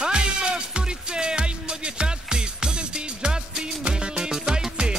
Ajmo curice, ajmo dječaci, studenti, džaci, mili zajci.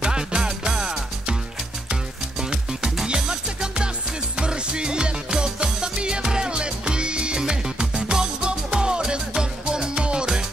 Da. Jedva čekam da se svrši ljeto, dosta mi je vrele klime. Zbog more,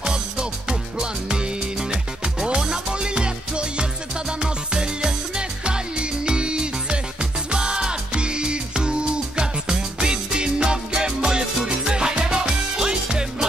odo u planine. Ona voli ljeto jer se tada nose ljetne haljinice. Svaki džukac vidi noge moje curice. Hajdemo u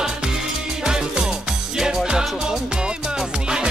planinu, jer tamo nema zime.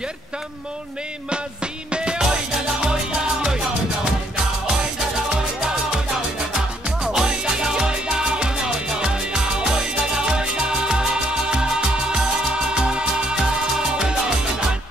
Jer tamo nema zime.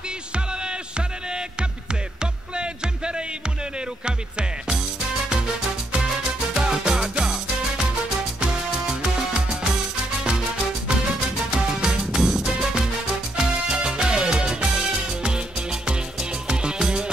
Ti šalove, šarene kapice, tople džempere i vunene rukavice. Da.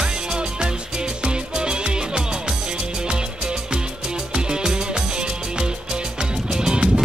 Ajmo dečki, živo.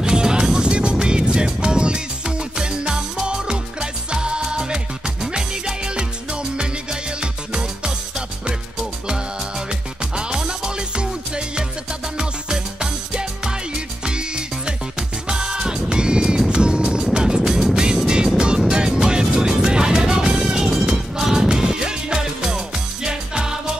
Svako živo biće voli sunce na moru kraj Save. Meni ga je lično dosta preko glave. A ona voli sunce jer se tada nose tanke majičice. Svaki džukac vidi tude moje curice. Hajdemo u planinu, jer tamo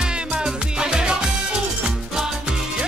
Nema zime. u planinu.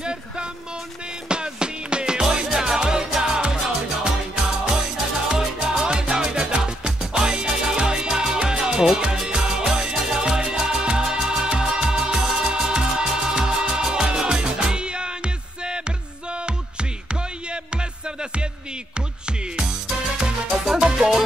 Jer tamo nema zime. Pijanje se brzo uči, ko je blesav da sjedi kući.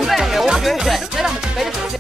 Ne, ovdje. Gledamo se, 50 se